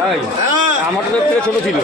তাই আমারটা তো থেকে ছোটো ছিল,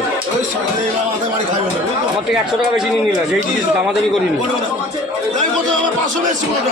আমার থেকে 100 টাকা বেশি নিয়ে নিলাম, যেই জিনিস দামাদামি করিনি।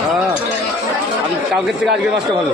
হ্যাঁ, আমি কালকের থেকে আজকের মাছটা ভালো।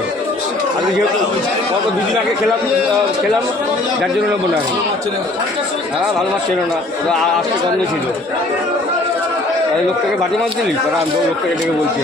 আজকে যেহেতু গত 2 দিন আগে খেলাম যার জন্য নেবো না। হ্যাঁ, ভালো মাছ ছিল না, আজকে কম ছিল। তাই লোকটাকে বাটি মাছ দিলি, কারণ আমি লোকটাকে ডেকে বলছি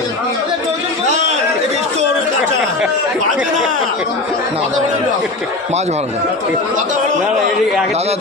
মাছ ভালো না।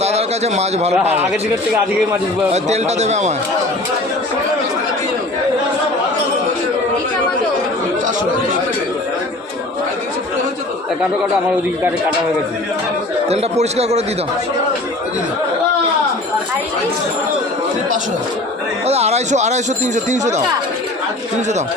দাদার কাছে মাছ ভালো। আগের দিনের থেকে আজকে মাছ তেলটা দেবে আমায়। কাটো কাটো আমার ওদিকে কাটা হয়ে গেছে। তেলটা পরিষ্কার করে দিতাম। 250, 300, 300 দাও, 300 দাও।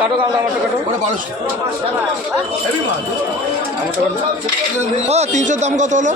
কাটো কাটো আমারটা কাটো, 300 দাম কত হলো?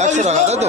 100 টাকা, তাই তো?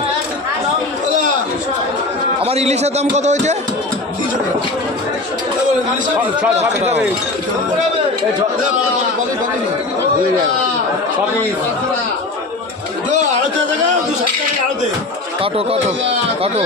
আমার ইলিশের দাম কত হয়েছে? কাটো কাটো কাটো।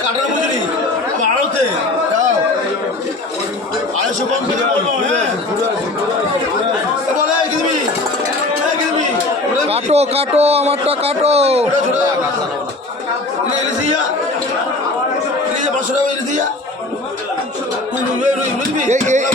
কাটার বুঝলি আড়তে 250 কম কাটো কাটো আমারটা কাটো।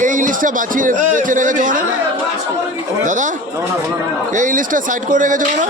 এই ইলিশটা বাঁচিয়ে বেঁচে রেখেছো মানে দাদা? এই ইলিশটা সাইড করে রেখেছো কেন?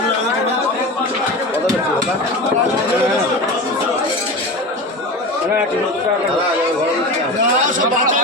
সব বাচ্চা